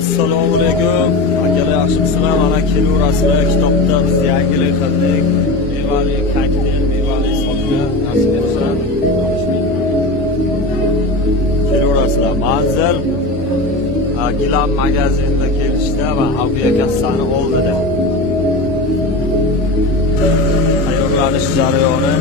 Assalomu alaykum. Akalar yaxshimisizlar? Mana kelaverasizlar. Kitobda biz yangilik qildik. Mevali kokteyl, mevali sodda narsa berishar. Kelaverasizlar. Manzil Gilam magazinida kelishdi va aviakassani oldida. Tayyorlanish jarayoni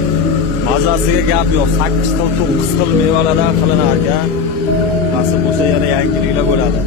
mazasiga gap yo'q. 8 xil, 9 xil mevalardan qilinar ekan. Nasib bo'lsa yana yangiliklar bo'ladi.